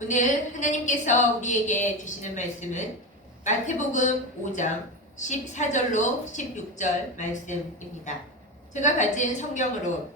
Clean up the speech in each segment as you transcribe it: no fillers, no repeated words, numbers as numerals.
오늘 하나님께서 우리에게 주시는 말씀은 마태복음 5장 14절로 16절 말씀입니다. 제가 가진 성경으로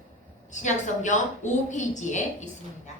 신약성경 5페이지에 있습니다.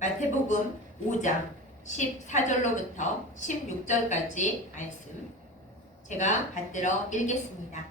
마태복음 5장 14절로부터 16절까지 말씀 제가 받들어 읽겠습니다.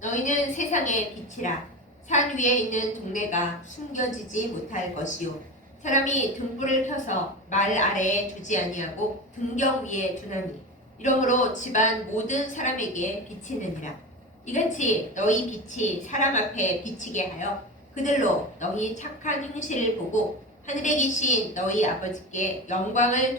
너희는 세상의 빛이라. 산 위에 있는 동네가 숨겨지지 못할 것이요 사람이 등불을 켜서 말 아래에 두지 아니하고 등경 위에 두나니 이러므로 집안 모든 사람에게 비치느니라. 이같이 너희 빛이 사람 앞에 비치게 하여 그들로 너희 착한 행실을 보고 하늘에 계신 너희 아버지께 영광을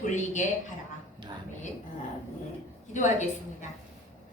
돌리게 하라. 아멘. 기도하겠습니다.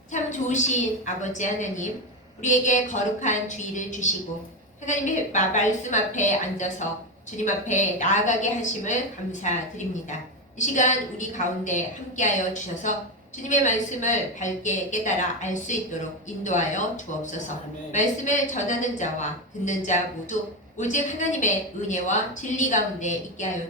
참 좋으신 아버지 하나님, 우리에게 거룩한 주의를 주시고 하나님의 말씀 앞에 앉아서 주님 앞에 나아가게 하심을 감사드립니다. 이 시간 우리 가운데 함께하여 주셔서 주님의 말씀을 밝게 깨달아 알 수 있도록 인도하여 주옵소서. 말씀을 전하는 자와 듣는 자 모두 오직 하나님의 은혜와 진리 가운데 있게 하여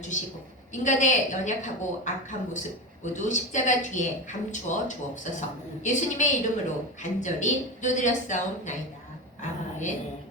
주시고 인간의 연약하고 악한 모습 모두 십자가 뒤에 감추어 주옵소서. 예수님의 이름으로 간절히 기도드렸사옵나이다. 아멘.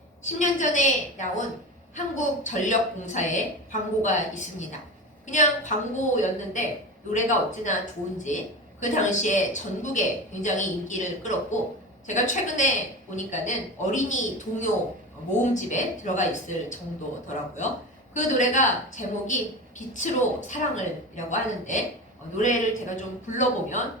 10년 전에 나온 한국전력공사의 광고가 있습니다. 그냥 광고였는데 노래가 어찌나 좋은지 그 당시에 전국에 굉장히 인기를 끌었고 제가 최근에 보니까는 어린이 동요 모음집에 들어가 있을 정도더라고요. 그 노래가 제목이 빛으로 사랑을 이라고 하는데 노래를 제가 좀 불러보면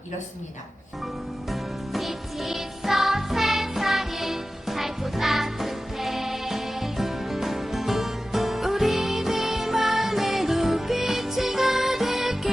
이렇습니다. 빛이 있어 세상에 밝고 따뜻해. 우리들 마음에도 빛이 가득해.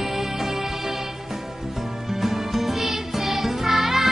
빛은 사랑,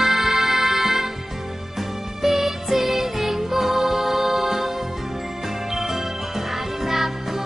빛은 행복. 아름답고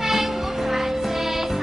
행복한 세상.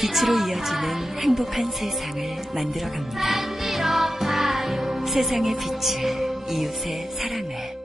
빛으로 이어지는 행복한 세상을 만들어갑니다. 만들어가요. 세상의 빛을, 이웃의 사랑을.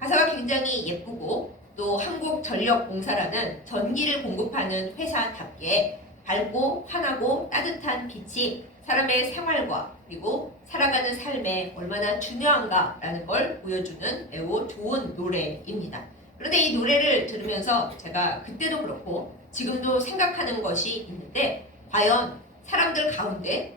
가사가 굉장히 예쁘고 또 한국전력공사라는 전기를 공급하는 회사답게 밝고 환하고 따뜻한 빛이 사람의 생활과 그리고 살아가는 삶에 얼마나 중요한가라는 걸 보여주는 매우 좋은 노래입니다. 그런데 이 노래를 들으면서 제가 그때도 그렇고 지금도 생각하는 것이 있는데 과연 사람들 가운데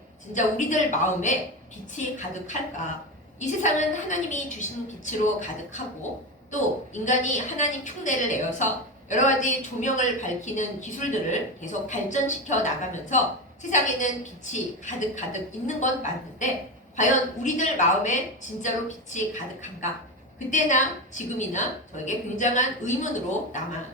진짜 우리들 마음에 빛이 가득할까? 이 세상은 하나님이 주신 빛으로 가득하고 또 인간이 하나님 흉내를 내어서 여러 가지 조명을 밝히는 기술들을 계속 발전시켜 나가면서 세상에는 빛이 가득 있는 건 맞는데 과연 우리들 마음에 진짜로 빛이 가득한가? 그때나 지금이나 저에게 굉장한 의문으로 남아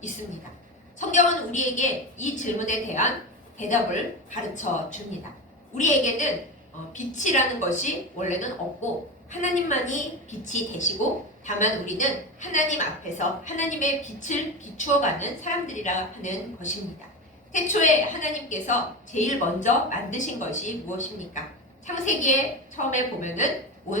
있습니다. 성경은 우리에게 이 질문에 대한 대답을 가르쳐 줍니다. 우리에게는 빛이라는 것이 원래는 없고 하나님만이 빛이 되시고 다만 우리는 하나님 앞에서 하나님의 빛을 비추어가는 사람들이라 하는 것입니다. 태초에 하나님께서 제일 먼저 만드신 것이 무엇입니까? 창세기에 처음에 보면은 온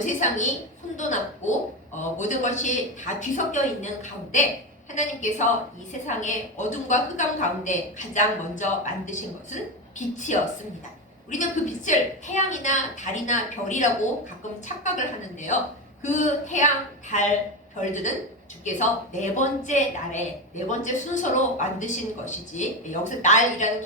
세상이 혼돈없고 모든 것이 다 뒤섞여 있는 가운데 하나님께서 이 세상의 어둠과 흑암 가운데 가장 먼저 만드신 것은 빛이었습니다. 우리는 그 빛을 태양이나 달이나 별이라고 가끔 착각을 하는데요. 그 태양, 달, 별들은 주께서 네 번째 날에 네 번째 순서로 만드신 것이지 여기서 날이라는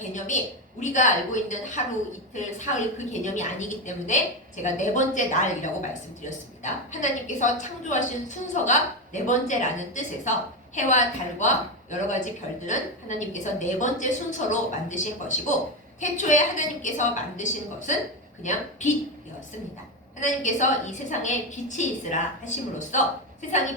개념이 우리가 알고 있는 하루, 이틀, 사흘 그 개념이 아니기 때문에 제가 네 번째 날이라고 말씀드렸습니다. 하나님께서 창조하신 순서가 네 번째라는 뜻에서 해와 달과 여러 가지 별들은 하나님께서 네 번째 순서로 만드신 것이고 태초에 하나님께서 만드신 것은 그냥 빛이었습니다. 하나님께서 이 세상에 빛이 있으라 하심으로써 세상이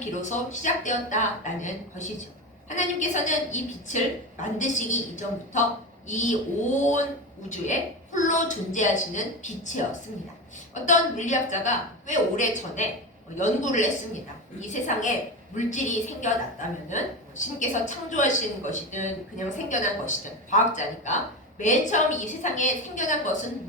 비로소 시작되었다라는 것이죠. 하나님께서는 이 빛을 만드시기 이전부터 이 온 우주에 홀로 존재하시는 빛이었습니다. 어떤 물리학자가 꽤 오래 전에 연구를 했습니다. 이 세상에 물질이 생겨났다면은 신께서 창조하신 것이든 그냥 생겨난 것이든 과학자니까 맨 처음 이 세상에 생겨난 것은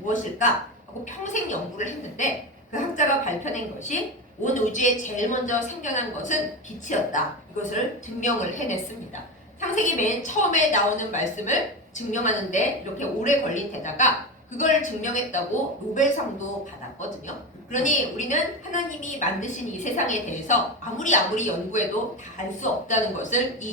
무엇일까 하고 평생 연구를 했는데 그 학자가 밝혀낸 것이 온 우주에 제일 먼저 생겨난 것은 빛이었다. 이것을 증명을 해냈습니다. 창세기 맨 처음에 나오는 말씀을 증명하는데 이렇게 오래 걸린 데다가 그걸 증명했다고 노벨상도 받았거든요. 그러니 우리는 하나님이 만드신 이 세상에 대해서 아무리 연구해도 다 알 수 없다는 것을 이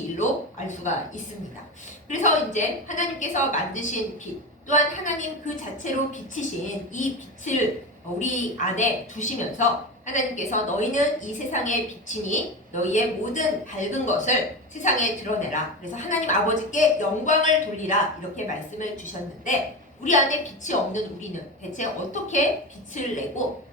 일로 알 수가 있습니다. 그래서 이제 하나님께서 만드신 빛, 또한 하나님 그 자체로 빛이신 이 빛을 우리 안에 두시면서 하나님께서 너희는 이 세상의 빛이니 너희의 모든 밝은 것을 세상에 드러내라. 그래서 하나님 아버지께 영광을 돌리라. 이렇게 말씀을 주셨는데 우리 안에 빛이 없는 우리는 대체 어떻게 빛을 내고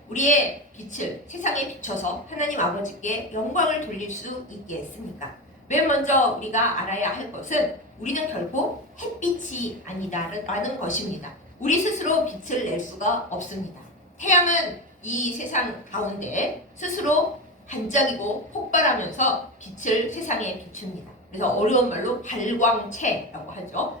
우리의 빛을 세상에 비춰서 하나님 아버지께 영광을 돌릴 수 있겠습니까? 맨 먼저 우리가 알아야 할 것은 우리는 결코 햇빛이 아니다라는 것입니다. 우리 스스로 빛을 낼 수가 없습니다. 태양은 이 세상 가운데 스스로 반짝이고 폭발하면서 빛을 세상에 비춥니다. 그래서 어려운 말로 발광체라고 하죠.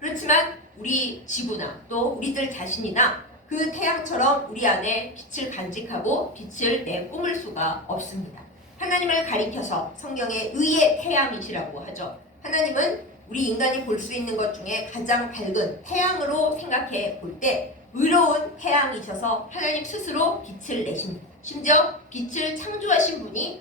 그렇지만 우리 지구나 또 우리들 자신이나 그 태양처럼 우리 안에 빛을 간직하고 빛을 내뿜을 수가 없습니다. 하나님을 가리켜서 성경에 의의 태양이시라고 하죠. 하나님은 우리 인간이 볼 수 있는 것 중에 가장 밝은 태양으로 생각해 볼 때 의로운 태양이셔서 하나님 스스로 빛을 내십니다. 심지어 빛을 창조하신 분이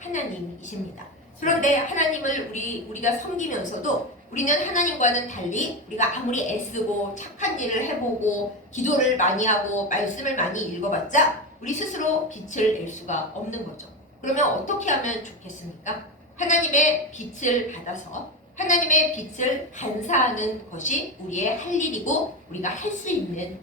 하나님이십니다. 그런데 하나님을 우리가 섬기면서도 우리는 하나님과는 달리 우리가 아무리 애쓰고 착한 일을 해보고 기도를 많이 하고 말씀을 많이 읽어봤자 우리 스스로 빛을 낼 수가 없는 거죠. 그러면 어떻게 하면 좋겠습니까? 하나님의 빛을 받아서 하나님의 빛을 반사하는 것이 우리의 할 일이고 우리가 할 수 있는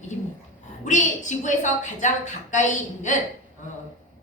일입니다. 우리 지구에서 가장 가까이 있는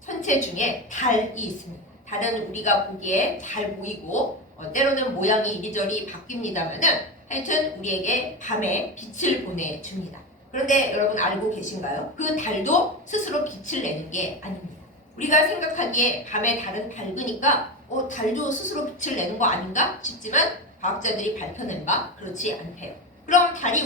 천체 중에 달이 있습니다. 달은 우리가 보기에 잘 보이고 때로는 모양이 이리저리 바뀝니다만은 하여튼 우리에게 밤에 빛을 보내줍니다. 그런데 여러분 알고 계신가요? 그 달도 스스로 빛을 내는 게 아닙니다. 우리가 생각하기에 밤에 달은 밝으니까 달도 스스로 빛을 내는 거 아닌가 싶지만 과학자들이 밝혀낸 바 그렇지 않대요. 그럼 달이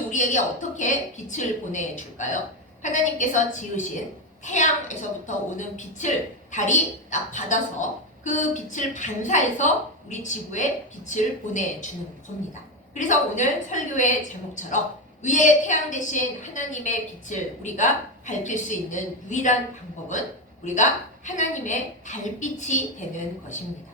우리에게 어떻게 빛을 보내줄까요? 하나님께서 지으신 태양에서부터 오는 빛을 달이 딱 받아서 그 빛을 반사해서 우리 지구에 빛을 보내주는 겁니다. 그래서 오늘 설교의 제목처럼 의의 태양 대신 하나님의 빛을 우리가 밝힐 수 있는 유일한 방법은 우리가 하나님의 달빛이 되는 것입니다.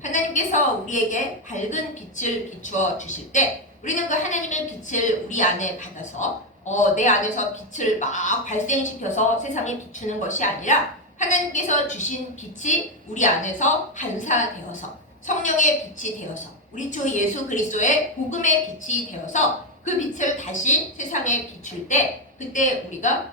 하나님께서 우리에게 밝은 빛을 비추어 주실 때 우리는 그 하나님의 빛을 우리 안에 받아서 내 안에서 빛을 막 발생시켜서 세상에 비추는 것이 아니라 하나님께서 주신 빛이 우리 안에서 반사되어서 성령의 빛이 되어서 우리 주 예수 그리스도의 복음의 빛이 되어서 그 빛을 다시 세상에 비출 때 그때 우리가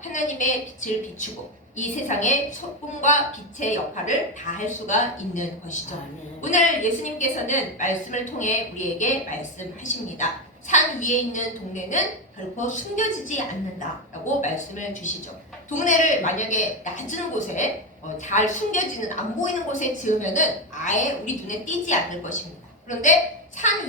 하나님의 빛을 비추고 이 세상의 소금과 빛의 역할을 다할 수가 있는 것이죠. 오늘 예수님께서는 말씀을 통해 우리에게 말씀하십니다. 산 위에 있는 동네는 결코 숨겨지지 않는다라고 말씀을 주시죠. 동네를 만약에 낮은 곳에 잘 숨겨지는 안 보이는 곳에 지으면은 아예 우리 눈에 띄지 않을 것입니다. 그런데 산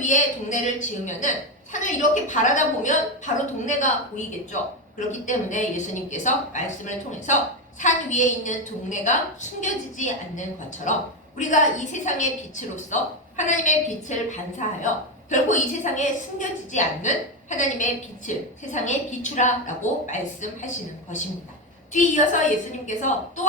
위에 동네를 지으면은 산을 이렇게 바라다 보면 바로 동네가 보이겠죠. 그렇기 때문에 예수님께서 말씀을 통해서 산 위에 있는 동네가 숨겨지지 않는 것처럼 우리가 이 세상의 빛으로서 하나님의 빛을 반사하여 결코 이 세상에 숨겨지지 않는 하나님의 빛을 세상에 비추라라고 말씀하시는 것입니다. 뒤이어서 예수님께서 또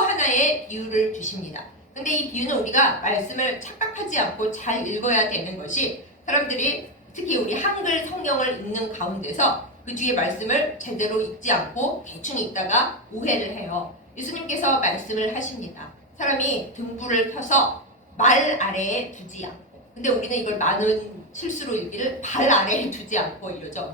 하나의 비유를 주십니다. 근데 이 비유는 우리가 말씀을 착각하지 않고 잘 읽어야 되는 것이 사람들이 특히 우리 한글 성경을 읽는 가운데서 그 뒤에 말씀을 제대로 읽지 않고 대충 읽다가 오해를 해요. 예수님께서 말씀을 하십니다. 사람이 등불을 켜서 말 아래에 두지 않고 근데 우리는 이걸 많은 실수로 읽기를 발 아래에 두지 않고 이러죠.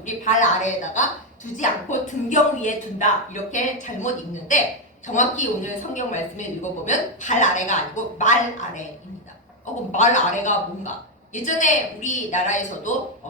우리 발 아래에다가 두지 않고 등경 위에 둔다 이렇게 잘못 읽는데 정확히 오늘 성경 말씀을 읽어보면 발 아래가 아니고 말 아래입니다. 그럼 말 아래가 뭔가? 예전에 우리나라에서도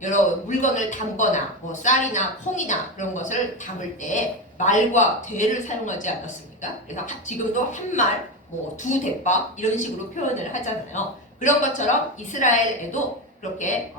여러 물건을 담거나 쌀이나 콩이나 그런 것을 담을 때 말과 대를 사용하지 않았습니까? 그래서 지금도 한 말, 두 대빠 이런 식으로 표현을 하잖아요. 그런 것처럼 이스라엘에도 그렇게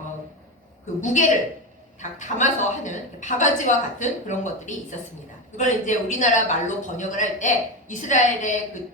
그 무게를 다 담아서 하는 바가지와 같은 그런 것들이 있었습니다. 그걸 이제 우리나라 말로 번역을 할 때 이스라엘의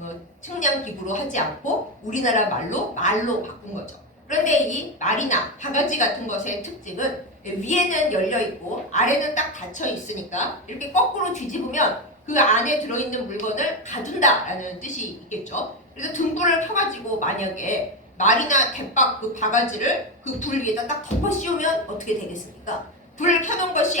측량 기구로 하지 않고 우리나라 말로 바꾼 거죠. 그런데 이 말이나 바가지 같은 것의 특징은 위에는 열려 있고 아래는 딱 닫혀 있으니까 이렇게 거꾸로 뒤집으면 그 안에 들어있는 물건을 가둔다라는 뜻이 있겠죠. 그래서 등불을 켜가지고 만약에 말이나 대박 그 바가지를 그 불 위에다 딱 덮어 씌우면 어떻게 되겠습니까? 불을 켜놓은 것이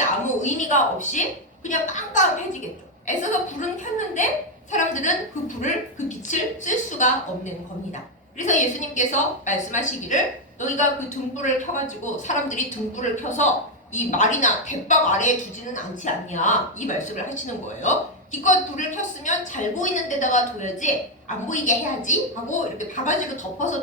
아무 의미가 없이 그냥 깜깜해지겠죠. 애써서 불은 켰는데 사람들은 그 불을, 그 빛을 쓸 수가 없는 겁니다. 그래서 예수님께서 말씀하시기를 너희가 그 등불을 켜가지고 사람들이 등불을 켜서 이 말이나 대박 아래에 두지는 않지 않냐 이 말씀을 하시는 거예요. 기껏 불을 켰으면 잘 보이는 데다가 둬야지 안 보이게 해야지 하고 이렇게 바가지로 덮어서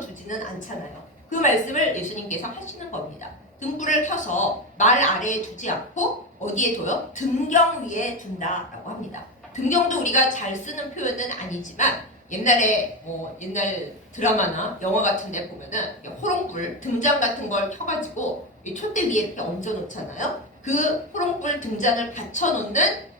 두지는 않잖아요. 그 말씀을 예수님께서 하시는 겁니다. 등불을 켜서 말 아래에 두지 않고 어디에 둬요? 등경 위에 둔다라고 합니다. 등경도 우리가 잘 쓰는 표현은 아니지만 옛날에 옛날 드라마나 영화 같은 데 보면은 호롱불 등잔 같은 걸 켜가지고 이 촛대 위에 이렇게 얹어놓잖아요. 그 호롱불 등잔을 받쳐놓는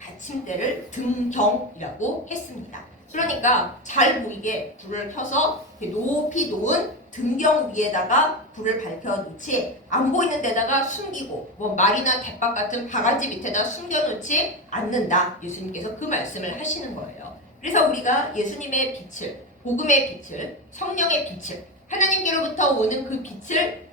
받침대를 등경이라고 했습니다. 그러니까 잘 보이게 불을 켜서 높이 놓은 등경 위에다가 불을 밝혀놓지 안 보이는 데다가 숨기고 말이나 대박 같은 바가지 밑에다 숨겨놓지 않는다. 예수님께서 그 말씀을 하시는 거예요. 그래서 우리가 예수님의 빛을, 복음의 빛을, 성령의 빛을, 하나님께로부터 오는 그 빛을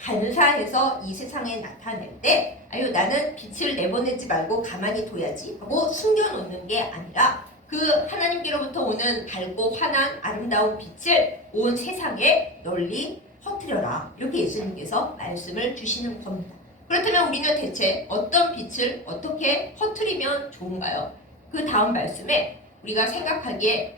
반사해서 이 세상에 나타낼 때 나는 빛을 내보내지 말고 가만히 둬야지 하고 숨겨놓는 게 아니라 그 하나님께로부터 오는 밝고 환한 아름다운 빛을 온 세상에 널리 퍼뜨려라. 이렇게 예수님께서 말씀을 주시는 겁니다. 그렇다면 우리는 대체 어떤 빛을 어떻게 퍼뜨리면 좋은가요? 그 다음 말씀에 우리가 생각하기에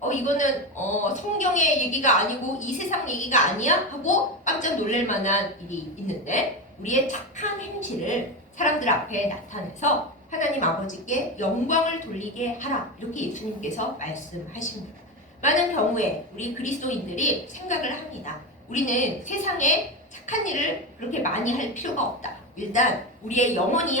이거는 성경의 얘기가 아니고 이 세상 얘기가 아니야? 하고 깜짝 놀랄 만한 일이 있는데 우리의 착한 행실을 사람들 앞에 나타내서 하나님 아버지께 영광을 돌리게 하라. 이렇게 예수님께서 말씀하십니다. 많은 경우에 우리 그리스도인들이 생각을 합니다. 우리는 세상에 착한 일을 그렇게 많이 할 필요가 없다. 일단 우리의 영혼이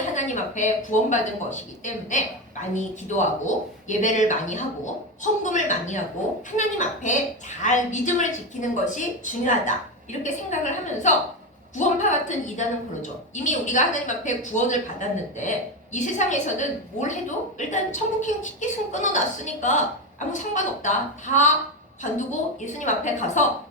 하나님 앞에 구원받은 것이기 때문에 많이 기도하고 예배를 많이 하고 헌금을 많이 하고 하나님 앞에 잘 믿음을 지키는 것이 중요하다. 이렇게 생각을 하면서 구원파 같은 이단은 그러죠. 이미 우리가 하나님 앞에 구원을 받았는데 이 세상에서는 뭘 해도 일단 천국행 티켓은 끊어놨으니까 아무 상관없다. 다 관두고 예수님 앞에 가서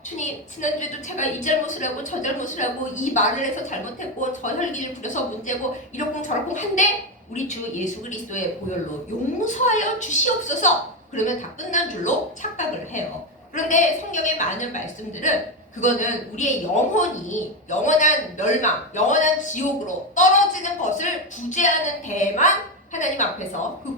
주님 지난주에도 제가 이 잘못을 하고 저 잘못을 하고 이 말을 해서 잘못했고 저 혈기를 부려서 문제고 이러쿵 저러쿵 한데 우리 주 예수 그리스도의 보혈로 용서하여 주시옵소서. 그러면 다 끝난 줄로 착각을 해요. 그런데 성경의 많은 말씀들은 그거는 우리의 영혼이 영원한 멸망, 영원한 지옥으로 떨어지는 것을 구제하는 데에만 하나님 앞에서 그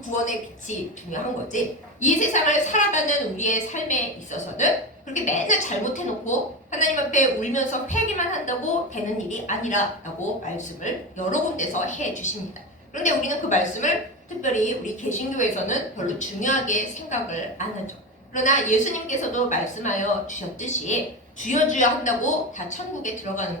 구원의 빛이 중요한 거지. 이 세상을 살아가는 우리의 삶에 있어서는 그렇게 맨날 잘못해놓고 하나님 앞에 울면서 회개만 한다고 되는 일이 아니라라고 말씀을 여러 군데서 해주십니다. 그런데 우리는 그 말씀을 특별히 우리 개신교에서는 별로 중요하게 생각을 안 하죠. 그러나 예수님께서도 말씀하여 주셨듯이 주여 주여 한다고 다 천국에 들어가는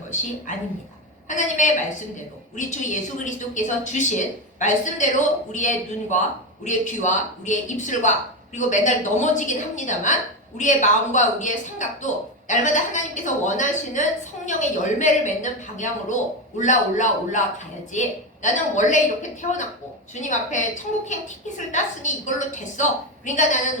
것이 아닙니다. 하나님의 말씀대로 우리 주 예수 그리스도께서 주신 말씀대로 우리의 눈과 우리의 귀와 우리의 입술과 그리고 맨날 넘어지긴 합니다만 우리의 마음과 우리의 생각도 날마다 하나님께서 원하시는 성령의 열매를 맺는 방향으로 올라가야지. 나는 원래 이렇게 태어났고 주님 앞에 천국행 티켓을 땄으니 이걸로 됐어. 그러니까 나는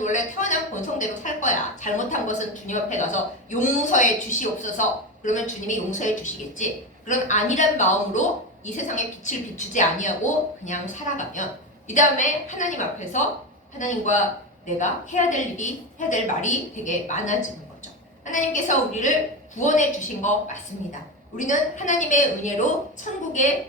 원래 태어난 본성대로 살 거야. 잘못한 것은 주님 앞에 가서 용서해 주시옵소서. 그러면 주님이 용서해 주시겠지. 그런 안일한 마음으로 이 세상에 빛을 비추지 아니하고 그냥 살아가면 이 다음에 하나님 앞에서 하나님과 내가 해야 될 말이 되게 많아지는 거죠. 하나님께서 우리를 구원해 주신 거 맞습니다. 우리는 하나님의 은혜로 천국에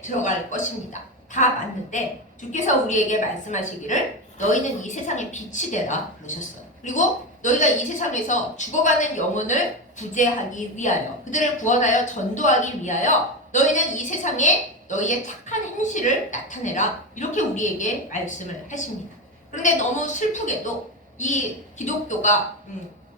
들어갈 것입니다. 다 맞는데 주께서 우리에게 말씀하시기를 너희는 이 세상의 빛이 되라 그러셨어요. 그리고 너희가 이 세상에서 죽어가는 영혼을 구제하기 위하여 그들을 구원하여 전도하기 위하여 너희는 이 세상에 너희의 착한 행실을 나타내라. 이렇게 우리에게 말씀을 하십니다. 그런데 너무 슬프게도 이 기독교가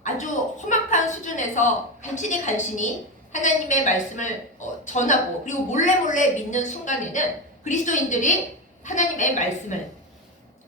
아주 험악한 수준에서 간신히 하나님의 말씀을 전하고 그리고 몰래 믿는 순간에는 그리스도인들이 하나님의 말씀을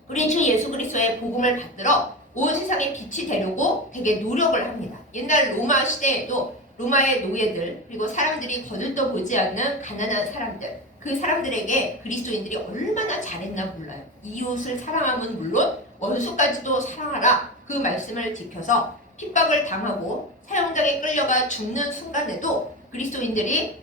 우리 주 예수 그리스도의 복음을 받들어 온 세상에 빛이 되려고 되게 노력을 합니다. 옛날 로마 시대에도 로마의 노예들 그리고 사람들이 거들떠 보지 않는 가난한 사람들 그 사람들에게 그리스도인들이 얼마나 잘했나 몰라요. 이웃을 사랑하면 물론 원수까지도 사랑하라 그 말씀을 지켜서 핍박을 당하고 사형장에 끌려가 죽는 순간에도 그리스도인들이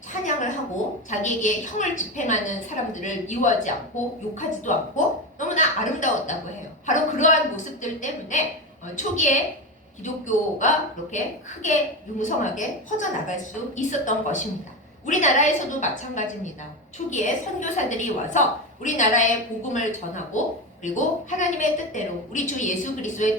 찬양을 하고 자기에게 형을 집행하는 사람들을 미워하지 않고 욕하지도 않고 너무나 아름다웠다고 해요. 바로 그러한 모습들 때문에 초기에 기독교가 그렇게 크게 융성하게 퍼져나갈 수 있었던 것입니다. 우리나라에서도 마찬가지입니다. 초기에 선교사들이 와서 우리나라의 복음을 전하고 그리고 하나님의 뜻대로 우리 주 예수 그리스도의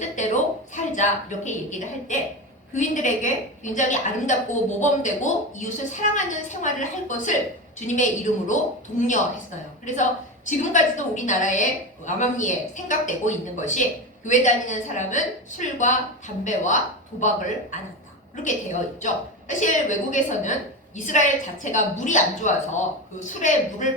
뜻대로 살자 이렇게 얘기를 할 때 그인들에게 굉장히 아름답고 모범되고 이웃을 사랑하는 생활을 할 것을 주님의 이름으로 독려했어요. 그래서 지금까지도 우리나라의 암암리에 생각되고 있는 것이 교회 다니는 사람은 술과 담배와 도박을 안 한다. 그렇게 되어 있죠. 사실 외국에서는 이스라엘 자체가 물이 안 좋아서 그 술에 물을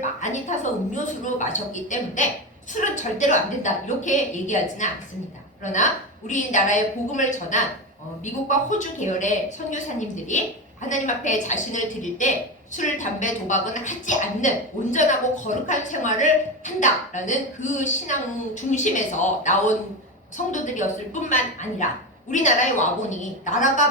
많이 타서 음료수로 마셨기 때문에 술은 절대로 안 된다. 이렇게 얘기하지는 않습니다. 그러나 우리나라의 복음을 전한 미국과 호주 계열의 선교사님들이 하나님 앞에 자신을 드릴 때 술, 담배, 도박은 하지 않는 온전하고 거룩한 생활을 한다라는 그 신앙 중심에서 나온 성도들이었을 뿐만 아니라 우리나라에 와보니 나라가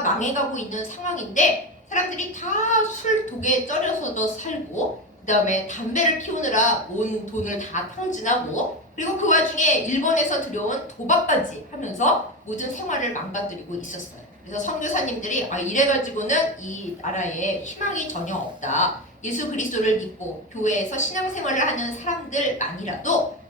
망해가고 있는 상황인데 사람들이 다 술, 독에 쩔여서도 살고 그 다음에 담배를 피우느라 온 돈을 다 탕진하고 그리고 그 와중에 일본에서 들여온 도박까지 하면서 모든 생활을 망가뜨리고 있었어요. 그래서 선교사님들이 이래가지고는 이 나라에 희망이 전혀 없다. 예수 그리스도를 믿고 교회에서 신앙생활을 하는 사람들만이라도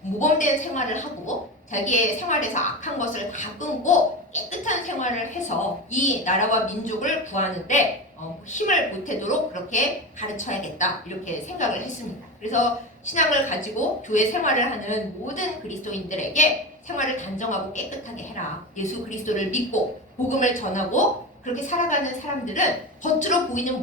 모범된 생활을 하고 자기의 생활에서 악한 것을 다 끊고 깨끗한 생활을 해서 이 나라와 민족을 구하는데 힘을 보태도록 그렇게 가르쳐야겠다 이렇게 생각을 했습니다. 그래서 신앙을 가지고 교회 생활을 하는 모든 그리스도인들에게 생활을 단정하고 깨끗하게 해라. 예수 그리스도를 믿고 복음을 전하고 그렇게 살아가는 사람들은 겉으로 보이는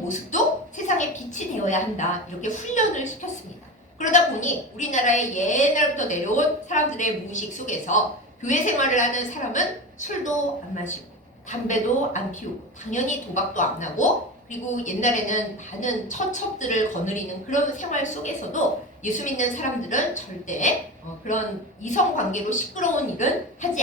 모습도 세상의 빛이 되어야 한다. 이렇게 훈련을 시켰습니다. 그러다 보니 우리나라의 옛날부터 내려온 사람들의 무의식 속에서 교회 생활을 하는 사람은 술도 안 마시고 담배도 안 피우고 당연히 도박도 안 하고 그리고 옛날에는 많은 처첩들을 거느리는 그런 생활 속에서도 예수 믿는 사람들은 절대 그런 이성관계로 시끄러운 일은 하지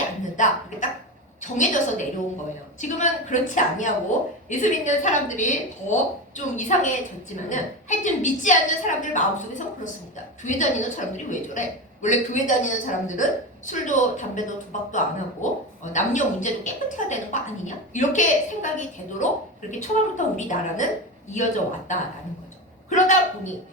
않는다. 이렇게 딱 정해져서 내려온 거예요. 지금은 그렇지 아니하고 예수 믿는 사람들이 더 좀 이상해졌지만은 하여튼 믿지 않는 사람들 마음속에서 그렇습니다. 교회 다니는 사람들이 왜 저래? 원래 교회 다니는 사람들은 술도 담배도 도박도 안 하고 남녀 문제도 깨끗해야 되는 거 아니냐? 이렇게 생각이 되도록 그렇게 초반부터 우리나라는 이어져 왔다라는 거죠. 그러다 보니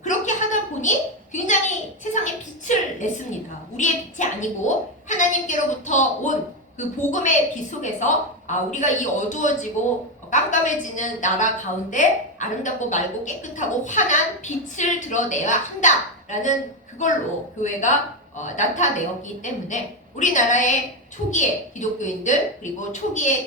그렇게 하다 보니 굉장히 세상에 빛을 냈습니다. 우리의 빛이 아니고 하나님께로부터 온 그 복음의 빛 속에서 우리가 이 어두워지고 깜깜해지는 나라 가운데 아름답고 맑고 깨끗하고 환한 빛을 드러내야 한다라는 그걸로 교회가 나타내었기 때문에 우리나라의 초기의 기독교인들 그리고 초기의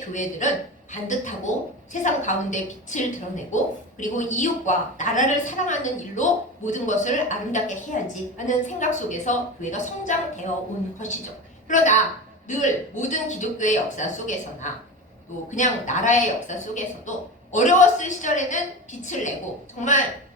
교회들은 반듯하고 세상 가운데 빛을 드러내고 그리고 이웃과 나라를 사랑하는 일로 모든 것을 아름답게 해야지 하는 생각 속에서 교회가 성장되어 온 것이죠. 그러나 늘 모든 기독교의 역사 속에서나 또 그냥 나라의 역사 속에서도 어려웠을 시절에는 빛을 내고 정말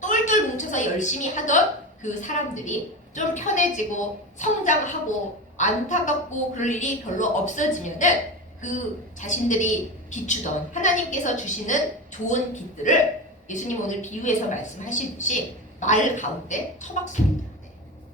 똘똘 뭉쳐서 열심히 하던 그 사람들이 좀 편해지고 성장하고 안타깝고 그럴 일이 별로 없어지면은 그 자신들이 비추던 하나님께서 주시는 좋은 빛들을 예수님 오늘 비유해서 말씀하시듯이 말 가운데 처박습니다.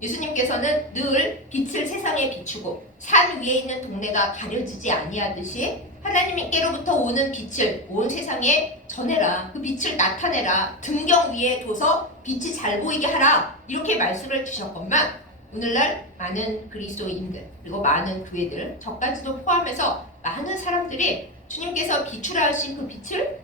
예수님께서는 늘 빛을 세상에 비추고 산 위에 있는 동네가 가려지지 아니하듯이 하나님께로부터 오는 빛을 온 세상에 전해라. 그 빛을 나타내라. 등경 위에 둬서 빛이 잘 보이게 하라. 이렇게 말씀을 주셨건만 오늘날 많은 그리스도인들 그리고 많은 교회들 저까지도 포함해서 많은 사람들이 주님께서 비추라 하신 그 빛을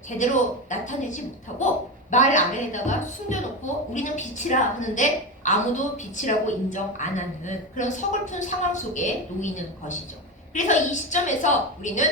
제대로 나타내지 못하고 말 아래에다가 숨겨놓고 우리는 빛이라 하는데 아무도 빛이라고 인정 안 하는 그런 서글픈 상황 속에 놓이는 것이죠. 그래서 이 시점에서 우리는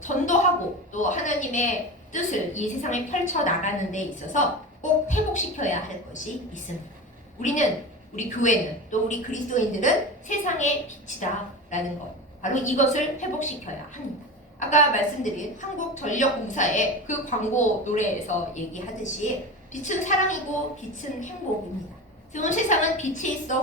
전도하고 또 하나님의 뜻을 이 세상에 펼쳐 나가는 데 있어서 꼭 회복시켜야 할 것이 있습니다. 우리 교회는 또 우리 그리스도인들은 세상의 빛이다라는 것, 바로 이것을 회복시켜야 합니다. 아까 말씀드린 한국전력공사의 그 광고 노래에서 얘기하듯이 빛은 사랑이고 빛은 행복입니다. 온 세상은 빛이 있어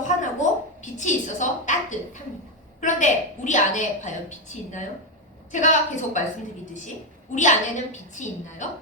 환하고 빛이 있어서 따뜻합니다. 그런데 우리 안에 과연 빛이 있나요? 제가 계속 말씀드리듯이 우리 안에는 빛이 있나요?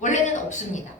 원래는 없습니다.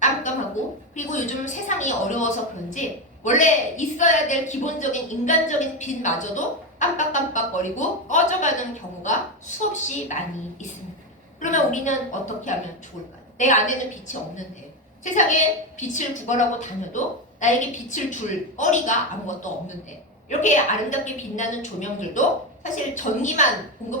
깜깜하고, 그리고 요즘 세상이 어려워서 그런지 원래 있어야 될 기본적인 인간적인 빛마저도 깜빡깜빡거리고 꺼져가는 경우가 수없이 많이 있습니다. 그러면 우리는 어떻게 하면 좋을까요? 내 안에는 빛이 없는데 세상에 빛을 구걸하고 다녀도 나에게 빛을 줄 거리가 아무것도 없는데, 이렇게 아름답게 빛나는 조명들도 사실 전기만 공급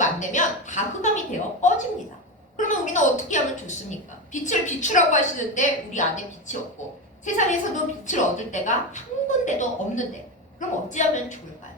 안 되면 다 흑암이 되어 꺼집니다. 그러면 우리는 어떻게 하면 좋습니까? 빛을 비추라고 하시는데 우리 안에 빛이 없고 세상에서도 빛을 얻을 때가 한 군데도 없는데, 그럼 어찌하면 좋을까요?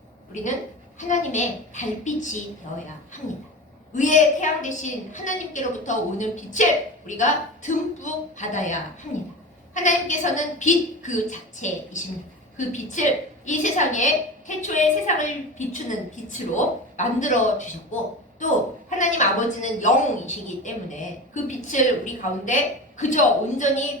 우리는 하나님의 달빛이 되어야 합니다. 의의 태양 대신 하나님께로부터 오는 빛을 우리가 듬뿍 받아야 합니다. 하나님께서는 빛 그 자체이십니다. 그 빛을 이 세상에 태초에 세상을 비추는 빛으로 만들어 주셨고, 또 하나님 아버지는 영이시기 때문에 그 빛을 우리 가운데 그저 온전히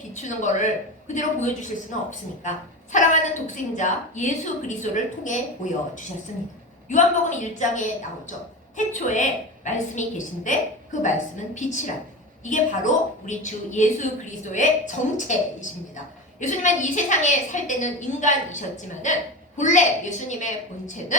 비추는 것을 그대로 보여주실 수는 없으니까 사랑하는 독생자 예수 그리스도를 통해 보여주셨습니다. 요한복음 1장에 나오죠. 태초에 말씀이 계신데 그 말씀은 빛이라. 이게 바로 우리 주 예수 그리스도의 정체이십니다. 예수님은 이 세상에 살 때는 인간이셨지만은 본래 예수님의 본체는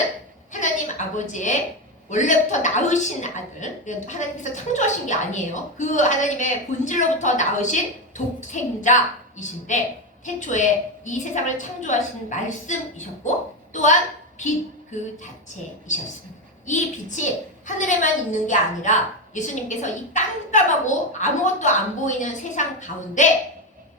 하나님 아버지의 원래부터 낳으신 아들, 하나님께서 창조하신 게 아니에요. 그 하나님의 본질로부터 낳으신 독생자이신데 태초에 이 세상을 창조하신 말씀이셨고, 또한 빛 그 자체이셨습니다. 이 빛이 하늘에만 있는 게 아니라 예수님께서 이 깜깜하고 아무것도 안 보이는 세상 가운데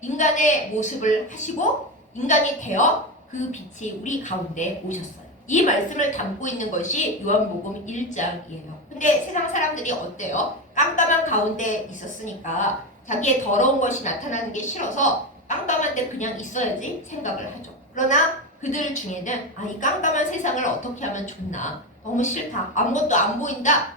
인간의 모습을 하시고 인간이 되어 그 빛이 우리 가운데 오셨어요. 이 말씀을 담고 있는 것이 요한복음 1장이에요. 근데 세상 사람들이 어때요? 깜깜한 가운데 있었으니까 자기의 더러운 것이 나타나는 게 싫어서 깜깜한데 그냥 있어야지 생각을 하죠. 그러나 그들 중에는 이 깜깜한 세상을 어떻게 하면 좋나, 너무 싫다, 아무것도 안 보인다,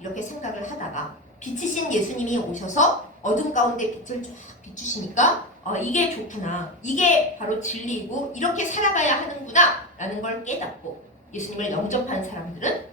이렇게 생각을 하다가 빛이신 예수님이 오셔서 어둠 가운데 빛을 쫙 비추시니까 이게 좋구나, 이게 바로 진리이고 이렇게 살아가야 하는구나 라는 걸 깨닫고 예수님을 영접한 사람들은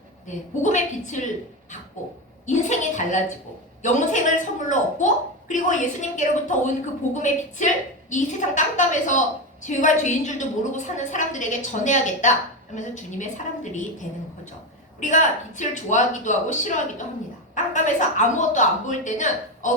복음의 빛을 받고 인생이 달라지고 영생을 선물로 얻고, 그리고 예수님께로부터 온 그 복음의 빛을 이 세상 깜깜해서 죄가 죄인 줄도 모르고 사는 사람들에게 전해야겠다 하면서 주님의 사람들이 되는 거죠. 우리가 빛을 좋아하기도 하고 싫어하기도 합니다. 깜깜해서 아무것도 안 보일 때는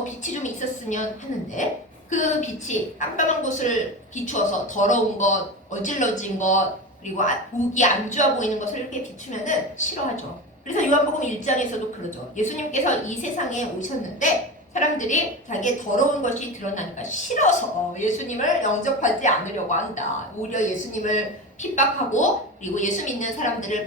빛이 좀 있었으면 하는데, 그 빛이 깜깜한 곳을 비추어서 더러운 것, 어질러진 것, 그리고 보기 안 좋아 보이는 것을 이렇게 비추면은 싫어하죠. 그래서 요한복음 1장에서도 그러죠. 예수님께서 이 세상에 오셨는데 사람들이 자기의 더러운 것이 드러나니까 싫어서 예수님을 영접하지 않으려고 한다. 오히려 예수님을 핍박하고 그리고 예수 믿는 사람들을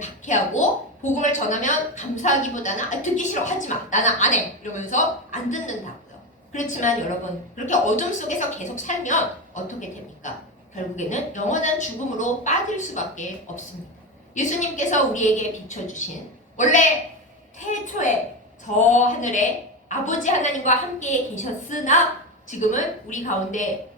박해하고 복음을 전하면 감사하기보다는 듣기 싫어, 하지마, 나는 안 해, 이러면서 안 듣는다고요. 그렇지만 여러분, 그렇게 어둠 속에서 계속 살면 어떻게 됩니까? 결국에는 영원한 죽음으로 빠질 수밖에 없습니다. 예수님께서 우리에게 비춰주신, 원래 태초에 저 하늘에 아버지 하나님과 함께 계셨으나 지금은 우리 가운데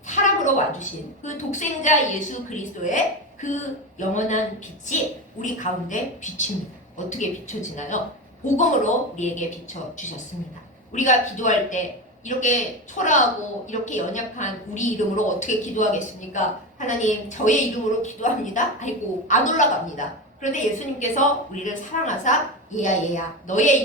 사람으로 와주신 그 독생자 예수 그리스도의 그 영원한 빛이 우리 가운데 비칩니다. 어떻게 비춰지나요? 복음으로 우리에게 비춰주셨습니다. 우리가 기도할 때 이렇게 초라하고 이렇게 연약한 우리 이름으로 어떻게 기도하겠습니까? 하나님, 저의 이름으로 기도합니다. 아이고, 안 올라갑니다. 그런데 예수님께서 우리를 사랑하사 얘야 너의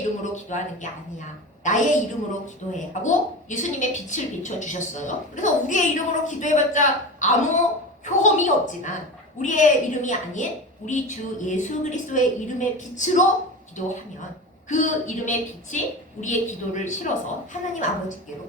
이름으로 기도하는 게 아니야, 나의 이름으로 기도해 하고 예수님의 빛을 비춰주셨어요. 그래서 우리의 이름으로 기도해봤자 아무 효험이 없지만 우리의 이름이 아닌 우리 주 예수 그리스도의 이름의 빛으로 기도하면 그 이름의 빛이 우리의 기도를 실어서 하나님 아버지께로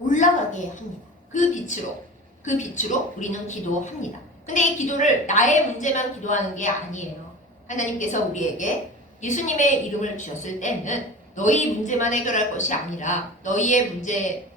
올라가게 합니다. 그 빛으로 우리는 기도합니다. 근데 이 기도를 나의 문제만 기도하는 게 아니에요. 하나님께서 우리에게 예수님의 이름을 주셨을 때는 너희 문제만 해결할 것이 아니라 너희의 문제에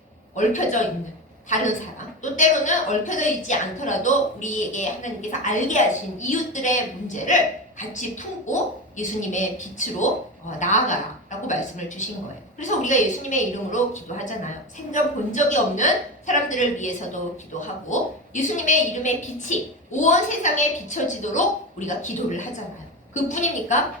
얽혀져 있는 다른 사람, 또 때로는 얽혀져 있지 않더라도 우리에게 하나님께서 알게 하신 이웃들의 문제를 같이 품고 예수님의 빛으로 나아가라 라고 말씀을 주신 거예요. 그래서 우리가 예수님의 이름으로 기도하잖아요. 생전 본 적이 없는 사람들을 위해서도 기도하고 예수님의 이름의 빛이 온 세상에 비춰지도록 우리가 기도를 하잖아요. 그뿐입니까?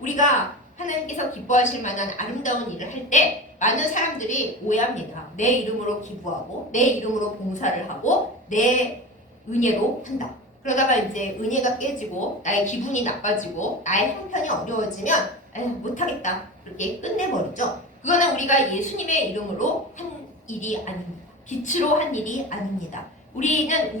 우리가 하나님께서 기뻐하실 만한 아름다운 일을 할 때 많은 사람들이 오해합니다. 내 이름으로 기부하고 내 이름으로 봉사를 하고 내 은혜로 한다. 그러다가 이제 은혜가 깨지고 나의 기분이 나빠지고 나의 형편이 어려워지면 못하겠다 그렇게 끝내버리죠. 그거는 우리가 예수님의 이름으로 한 일이 아닙니다. 빛으로 한 일이 아닙니다. 우리는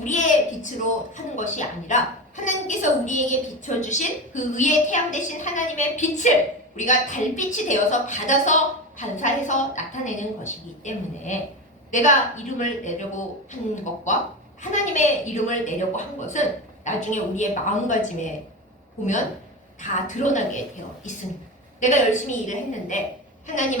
우리의 빛으로 하는 것이 아니라 하나님께서 우리에게 비춰주신 그 의의 태양 대신 하나님의 빛을 우리가 달빛이 되어서 받아서 반사해서 나타내는 것이기 때문에 내가 이름을 내려고 한 것과 하나님의 이름을 내려고 한 것은 나중에 우리의 마음가짐에 보면 다 드러나게 되어 있습니다. 내가 열심히 일을 했는데 하나님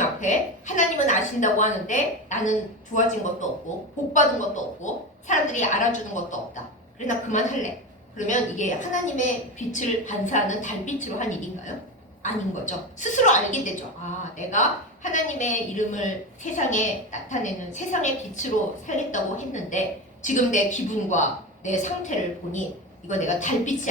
앞에 하나님은 아신다고 하는데 나는 좋아진 것도 없고 복 받은 것도 없고 사람들이 알아주는 것도 없다. 그래 나 그만할래. 그러면 이게 하나님의 빛을 반사하는 달빛으로 한 일인가요? 아닌 거죠. 스스로 알게 되죠. 아, 내가 하나님의 이름을 세상에 나타내는 세상의 빛으로 살겠다고 했는데 지금 내 기분과 내 상태를 보니 이거 내가 달빛이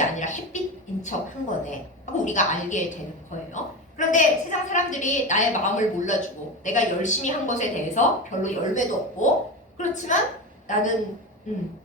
아니라 햇빛인 척 한 거네 하고 우리가 알게 되는 거예요. 그런데 세상 사람들이 나의 마음을 몰라주고 내가 열심히 한 것에 대해서 별로 열매도 없고 그렇지만 나는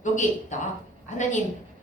여기에 있다.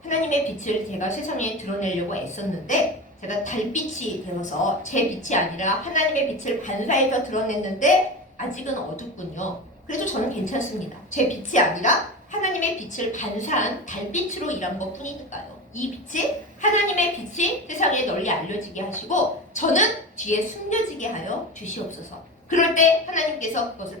하나님의 빛을 제가 세상에 드러내려고 애썼는데 제가 달빛이 되어서 제 빛이 아니라 하나님의 빛을 반사해서 드러냈는데 아직은 어둡군요. 그래도 저는 괜찮습니다. 제 빛이 아니라 하나님의 빛을 반사한 달빛으로 일한 것 뿐이니까요. 이 빛이 하나님의 빛이 세상에 널리 알려지게 하시고 저는 뒤에 숨겨지게 하여 주시옵소서. 그럴 때 하나님께서 그것을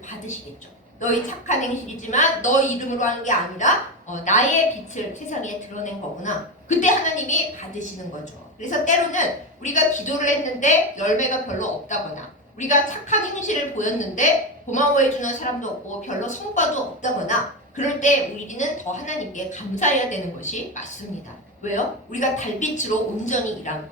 받으시겠죠. 너희 착한 행실이지만 너 이름으로 하는 게 아니라 나의 빛을 세상에 드러낸 거구나. 그때 하나님이 받으시는 거죠. 그래서 때로는 우리가 기도를 했는데 열매가 별로 없다거나 우리가 착한 행실을 보였는데 고마워해주는 사람도 없고 별로 성과도 없다거나 그럴 때 우리는 더 하나님께 감사해야 되는 것이 맞습니다. 왜요? 우리가 달빛으로 온전히 일한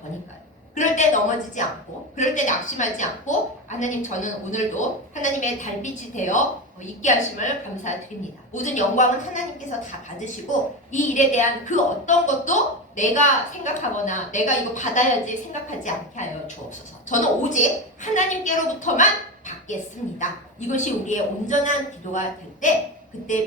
거니까요. 그럴 때 넘어지지 않고 그럴 때 낙심하지 않고 하나님 저는 오늘도 하나님의 달빛이 되어 있게 하심을 감사드립니다. 모든 영광은 하나님께서 다 받으시고 이 일에 대한 그 어떤 것도 내가 생각하거나 내가 이거 받아야지 생각하지 않게 하여 주옵소서. 저는 오직 하나님께로부터만 받겠습니다. 이것이 우리의 온전한 기도가 될 때 그때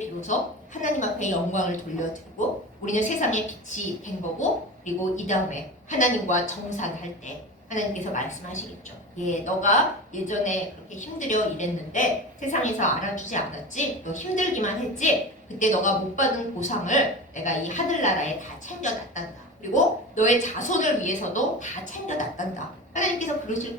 비로소 하나님 앞에 영광을 돌려드리고 우리는 세상의 빛이 된 거고 그리고 이 다음에 하나님과 정산할 때 하나님께서 말씀하시겠죠. 예, 너가 예전에 그렇게 힘들여 일했는데 세상에서 알아주지 않았지? 너 힘들기만 했지? 그때 너가 못 받은 보상을 내가 이 하늘나라에 다 챙겨놨단다. 그리고 너의 자손을 위해서도 다 챙겨놨단다. 하나님께서 그러실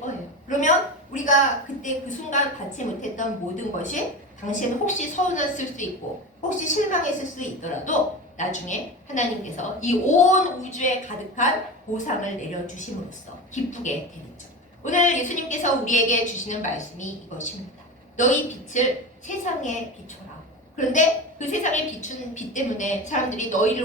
거예요. 그러면 우리가 그때 그 순간 받지 못했던 모든 것이 당신은 혹시 서운했을 수 있고 혹시 실망했을 수 있더라도 나중에 하나님께서 이 온 우주에 가득한 보상을 내려주심으로써 기쁘게 되겠죠. 오늘 예수님께서 우리에게 주시는 말씀이 이것입니다. 너희 빛을 세상에 비춰라. 그런데 그 세상에 비추는 빛 때문에 사람들이 너희를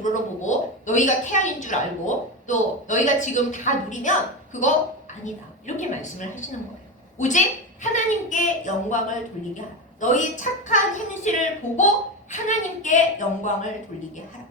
우러러보고 너희가 태양인 줄 알고 또 너희가 지금 다 누리면 그거 아니다. 이렇게 말씀을 하시는 거예요. 오직 하나님께 영광을 돌리게 하라. 너희 착한 행실을 보고 하나님께 영광을 돌리게 하라.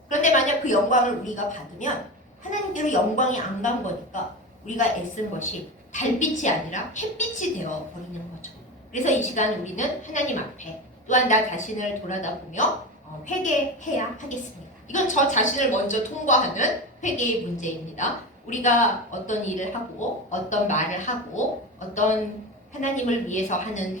그런데 만약 그 영광을 우리가 받으면 하나님께로 영광이 안 간 거니까 우리가 애쓴 것이 달빛이 아니라 햇빛이 되어 버리는 거죠. 그래서 이 시간 우리는 하나님 앞에 또한 나 자신을 돌아다보며 회개해야 하겠습니다. 이건 저 자신을 먼저 통과하는 회개의 문제입니다. 우리가 어떤 일을 하고 어떤 말을 하고 어떤 하나님을 위해서 하는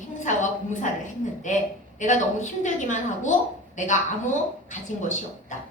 행사와 봉사를 했는데 내가 너무 힘들기만 하고 내가 아무 가진 것이 없다.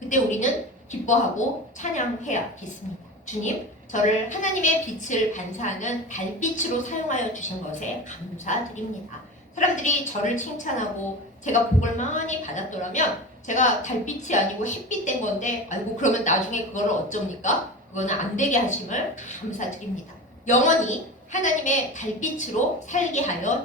그때 우리는 기뻐하고 찬양해야겠습니다. 주님, 저를 하나님의 빛을 반사하는 달빛으로 사용하여 주신 것에 감사드립니다. 사람들이 저를 칭찬하고 제가 복을 많이 받았더라면 제가 달빛이 아니고 햇빛 된 건데 아이고 그러면 나중에 그거를 어쩝니까? 그거는 안 되게 하심을 감사드립니다. 영원히 하나님의 달빛으로 살게 하여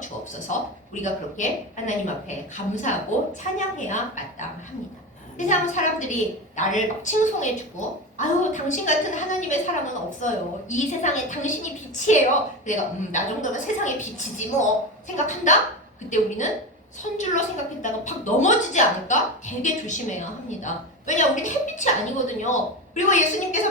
주옵소서. 우리가 그렇게 하나님 앞에 감사하고 찬양해야 마땅합니다. 세상 사람들이 나를 막 칭송해주고 아유 당신 같은 하나님의 사람은 없어요. 이 세상에 당신이 빛이에요. 내가 나 정도면 세상의 빛이지 뭐 생각한다? 그때 우리는 선줄로 생각했다가 팍 넘어지지 않을까? 되게 조심해야 합니다. 왜냐 우리는 햇빛이 아니거든요. 그리고 예수님께서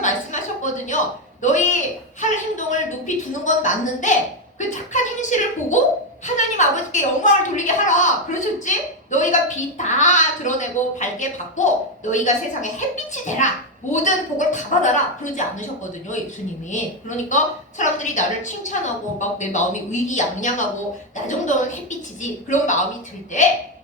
말씀하셨거든요. 너희 할 행동을 높이 두는 건 맞는데 그 착한 행실을 보고 하나님 아버지께 영광을 돌리게 하라 그러셨지? 너희가 빛 다 드러내고 밝게 받고 너희가 세상에 햇빛이 되라 모든 복을 다 받아라 그러지 않으셨거든요 예수님이. 그러니까 사람들이 나를 칭찬하고 막 내 마음이 의기양양하고 나 정도는 햇빛이지 그런 마음이 들 때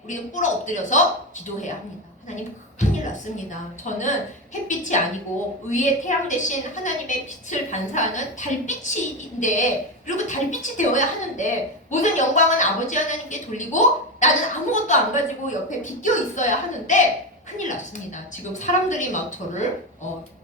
우리는 꿇어 엎드려서 기도해야 합니다. 하나님 큰일 났습니다. 저는 햇빛이 아니고 의의 태양 대신 하나님의 빛을 반사하는 달빛인데 그리고 달빛이 되어야 하는데 모든 영광은 아버지 하나님께 돌리고 나는 아무것도 안 가지고 옆에 비껴 있어야 하는데 큰일 났습니다. 지금 사람들이 막 저를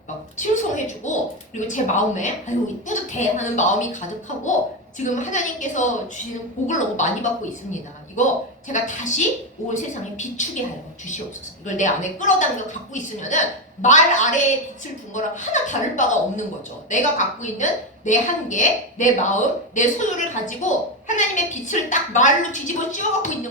막 칭송해주고 그리고 제 마음에 아유 뿌듯해 하는 마음이 가득하고 지금 하나님께서 주시는 복을 너무 많이 받고 있습니다. 이거 제가 다시 온 세상에 비추게 하여 주시옵소서. 이걸 내 안에 끌어당겨 갖고 있으면은 말 아래에 빛을 둔 거랑 하나 다를 바가 없는 거죠. 내가 갖고 있는 내 한계, 내 마음, 내 소유를 가지고 하나님의 빛을 딱 말로 뒤집어 씌워갖고 있는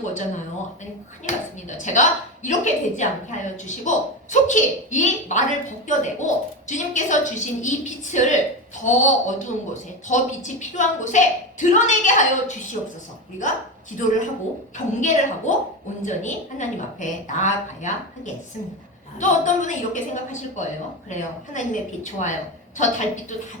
거잖아요. 하나님 큰일 났습니다. 제가 이렇게 되지 않게 하여 주시고 속히 이 말을 벗겨내고 주님께서 주신 이 빛을 더 어두운 곳에, 더 빛이 필요한 곳에 드러내게 하여 주시옵소서. 우리가 기도를 하고 경계를 하고 온전히 하나님 앞에 나아가야 하겠습니다. 또 어떤 분은 이렇게 생각하실 거예요. 그래요. 하나님의 빛 좋아요. 저 달빛도 다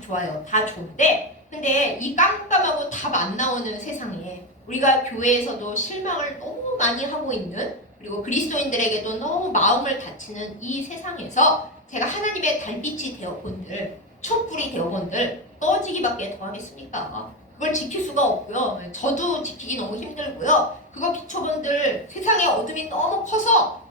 좋아요. 다 좋은데 근데 이 깜깜하고 답 안 나오는 세상에 우리가 교회에서도 실망을 너무 많이 하고 있는 그리고 그리스도인들에게도 너무 마음을 다치는 이 세상에서 제가 하나님의 달빛이 되어본들 촛불이 되어본들 꺼지기밖에 더 하겠습니까? 그걸 지킬 수가 없고요. 저도 지키기 너무 힘들고요. 그거 비춰본들 세상의 어둠이 너무 커서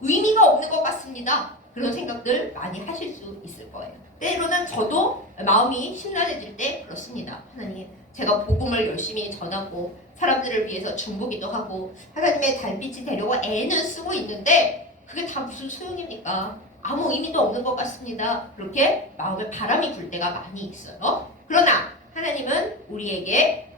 의미가 없는 것 같습니다. 그런 생각들 많이 하실 수 있을 거예요. 때로는 저도 마음이 심란해질 때 그렇습니다. 하나님, 제가 복음을 열심히 전하고 사람들을 위해서 중보기도 하고 하나님의 달빛이 되려고 애는 쓰고 있는데 그게 다 무슨 소용입니까? 아무 의미도 없는 것 같습니다. 그렇게 마음에 바람이 불 때가 많이 있어요. 그러나 하나님은 우리에게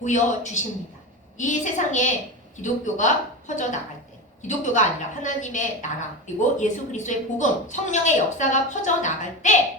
보여주십니다. 이 세상에 기독교가 퍼져나갈 때 기독교가 아니라 하나님의 나라 그리고 예수 그리스도의 복음 성령의 역사가 퍼져나갈 때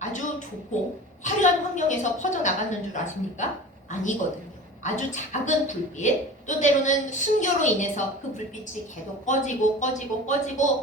아주 좋고 화려한 환경에서 퍼져나가는 줄 아십니까? 아니거든요. 아주 작은 불빛 또 때로는 순교로 인해서 그 불빛이 계속 꺼지고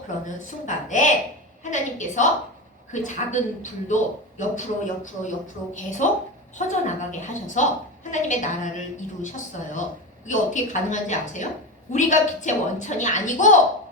그러는 순간에 하나님께서 그 작은 불도 옆으로 계속 퍼져나가게 하셔서 하나님의 나라를 이루셨어요. 그게 어떻게 가능한지 아세요? 우리가 빛의 원천이 아니고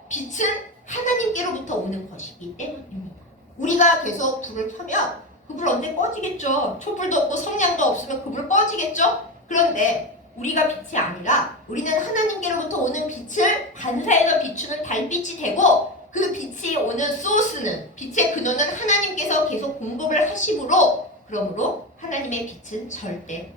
빛은 하나님께로부터 오는 것이기 때문입니다. 우리가 계속 불을 켜면 그 불 언제 꺼지겠죠? 촛불도 없고 성냥도 없으면 그 불 꺼지겠죠? 그런데 우리가 빛이 아니라 우리는 하나님께로부터 오는 빛을 반사해서 비추는 달빛이 되고 그 빛이 오는 소스는 빛의 근원은 하나님께서 계속 공급을 하심으로 그러므로 하나님의 빛은 절대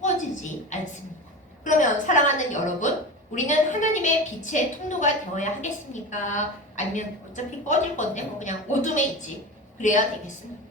꺼지지 않습니다. 그러면 사랑하는 여러분 우리는 하나님의 빛의 통로가 되어야 하겠습니까? 아니면 어차피 꺼질 건데 뭐 그냥 어둠에 있지 그래야 되겠습니까?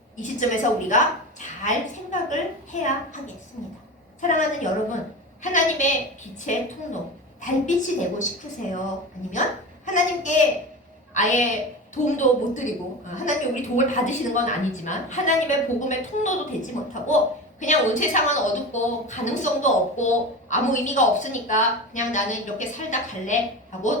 이 시점에서 우리가 잘 생각을 해야 하겠습니다. 사랑하는 여러분 하나님의 빛의 통로 달빛이 되고 싶으세요? 아니면 하나님께 아예 도움도 못 드리고 하나님이 우리 도움을 받으시는 건 아니지만 하나님의 복음의 통로도 되지 못하고 그냥 온 세상은 어둡고 가능성도 없고 아무 의미가 없으니까 그냥 나는 이렇게 살다 갈래 하고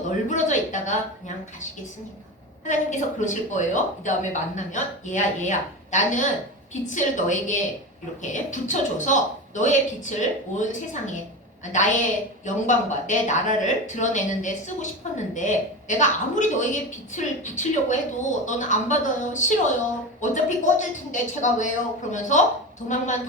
널브러져 있다가 그냥 가시겠습니까? 하나님께서 그러실 거예요. 이 다음에 만나면 얘야 나는 빛을 너에게 이렇게 붙여줘서 너의 빛을 온 세상에 나의 영광과 내 나라를 드러내는 데 쓰고 싶었는데 내가 아무리 너에게 빛을 붙이려고 해도 너는 안 받아요. 싫어요. 어차피 꺼질 텐데 제가 왜요? 그러면서 도망만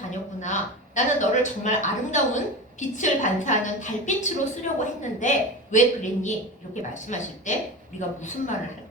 다녔구나. 나는 너를 정말 아름다운 빛을 반사하는 달빛으로 쓰려고 했는데 왜 그랬니? 이렇게 말씀하실 때 우리가 무슨 말을 할까요?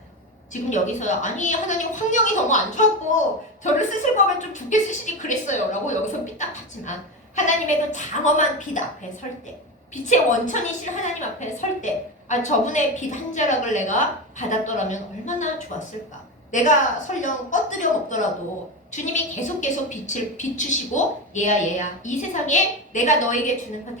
지금 여기서 아니 하나님 환경이 너무 안 좋았고 저를 쓰실 거면 좀 좋게 쓰시지 그랬어요 라고 여기서 삐딱하지만 하나님의 그 장엄한 빛 앞에 설 때, 빛의 원천이신 하나님 앞에 설 때, 저분의 빛 한 자락을 내가 받았더라면 얼마나 좋았을까. 내가 설령 뻗들여 먹더라도 주님이 계속 빛을 비추시고 얘야 이 세상에 내가 너에게 주는 그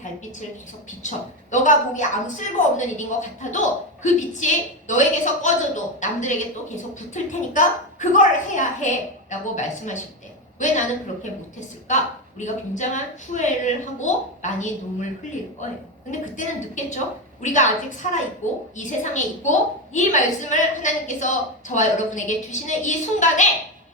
달빛을 계속 비춰. 너가 보기 아무 쓸모없는 일인 것 같아도 그 빛이 너에게서 꺼져도 남들에게 또 계속 붙을 테니까 그걸 해야 해 라고 말씀하실 때 왜 나는 그렇게 못했을까? 우리가 굉장한 후회를 하고 많이 눈물 흘릴 거예요. 근데 그때는 늦겠죠? 우리가 아직 살아있고 이 세상에 있고 이 말씀을 하나님께서 저와 여러분에게 주시는 이 순간에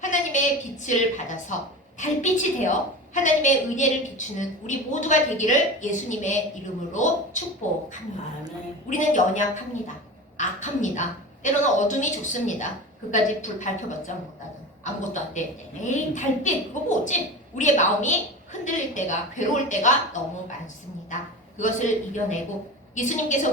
하나님의 빛을 받아서 달빛이 되어 하나님의 은혜를 비추는 우리 모두가 되기를 예수님의 이름으로 축복합니다. 우리는 연약합니다. 악합니다. 때로는 어둠이 좋습니다. 그까지 불 밝혀봤자 뭐 나는 아무것도 안 되는데 에이 달빛 그거 뭐지? 우리의 마음이 흔들릴 때가 괴로울 때가 너무 많습니다. 그것을 이겨내고 예수님께서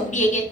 우리에게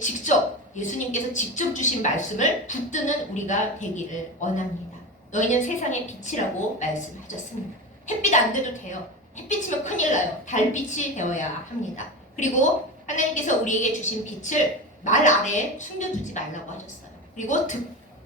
예수님께서 직접 주신 말씀을 붙드는 우리가 되기를 원합니다. 너희는 세상의 빛이라고 말씀하셨습니다. 햇빛 안 돼도 돼요. 햇빛이면 큰일 나요. 달빛이 되어야 합니다. 그리고 하나님께서 우리에게 주신 빛을 말 아래에 숨겨두지 말라고 하셨어요. 그리고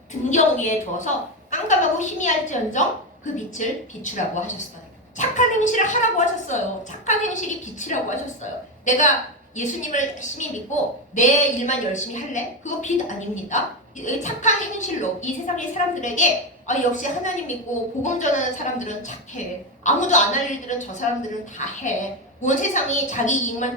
등경 위에 두어서 깜깜하고 희미할지언정 그 빛을 비추라고 하셨어요. 착한 행실을 하라고 하셨어요. 착한 행실이 빛이라고 하셨어요. 내가 예수님을 열심히 믿고 내 일만 열심히 할래? 그거 빛 아닙니다. 착한 행실로 이 세상의 사람들에게 역시 하나님 믿고 복음 전하는 사람들은 착해. 아무도 안 할 일들은 저 사람들은 다 해. 온 세상이 자기 이익만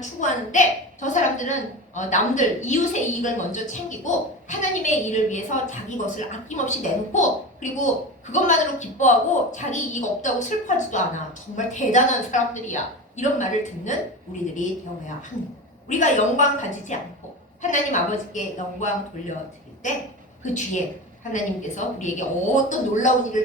추구하는데 저 사람들은 남들 이웃의 이익을 먼저 챙기고 하나님의 일을 위해서 자기 것을 아낌없이 내놓고 그리고 그것만으로 기뻐하고 자기 이익 없다고 슬퍼하지도 않아. 정말 대단한 사람들이야. 이런 말을 듣는 우리들이 되어야 합니다. 우리가 영광 가지지 않고 하나님 아버지께 영광 돌려드릴 때 그 뒤에 하나님께서 우리에게 어떤 놀라운 일을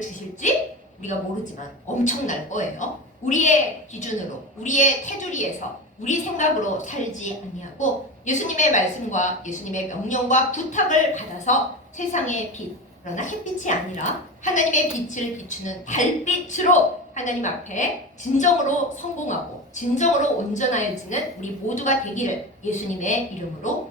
주실지 우리가 모르지만 엄청날 거예요. 우리의 기준으로, 우리의 테두리에서, 우리 생각으로 살지 아니하고 예수님의 말씀과 예수님의 명령과 부탁을 받아서 세상의 빛, 그러나 햇빛이 아니라 하나님의 빛을 비추는 달빛으로 하나님 앞에 진정으로 성공하고 진정으로 온전하여지는 우리 모두가 되기를 예수님의 이름으로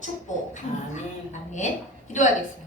축복합니다. 아멘. 기도하겠습니다.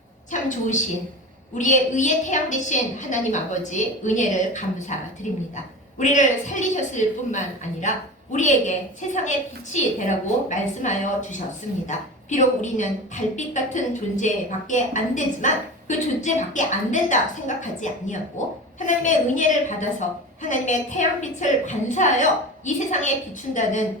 참 좋으신 우리의 의의 태양 되신 하나님 아버지 은혜를 감사드립니다. 우리를 살리셨을 뿐만 아니라 우리에게 세상의 빛이 되라고 말씀하여 주셨습니다. 비록 우리는 달빛 같은 존재밖에 안 되지만 그 존재밖에 안 된다 생각하지 아니하고 하나님의 은혜를 받아서 하나님의 태양빛을 반사하여 이 세상에 비춘다는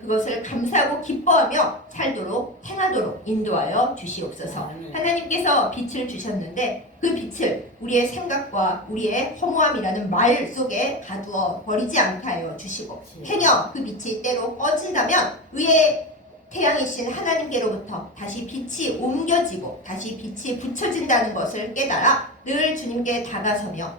그것을 감사하고 기뻐하며 살도록 행하도록 인도하여 주시옵소서. 하나님께서 빛을 주셨는데 그 빛을 우리의 생각과 우리의 허무함이라는 말 속에 가두어 버리지 않게 하여 주시고 행여 그 빛이 때로 꺼진다면 의의 태양이신 하나님께로부터 다시 빛이 옮겨지고 다시 빛이 붙여진다는 것을 깨달아 늘 주님께 다가서며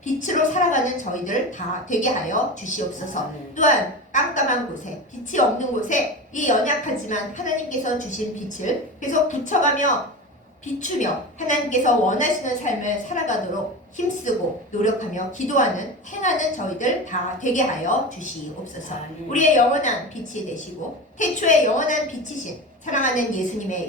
빛으로 살아가는 저희들 다 되게 하여 주시옵소서. 또한 깜깜한 곳에 빛이 없는 곳에 이 연약하지만 하나님께서 주신 빛을 계속 붙여가며 비추며 하나님께서 원하시는 삶을 살아가도록 힘쓰고 노력하며 기도하는 행하는 저희들 다 되게 하여 주시옵소서. 우리의 영원한 빛이 되시고 태초의 영원한 빛이신 사랑하는 예수님의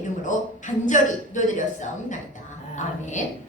이름으로 간절히 기도드렸사옵나이다. 아멘.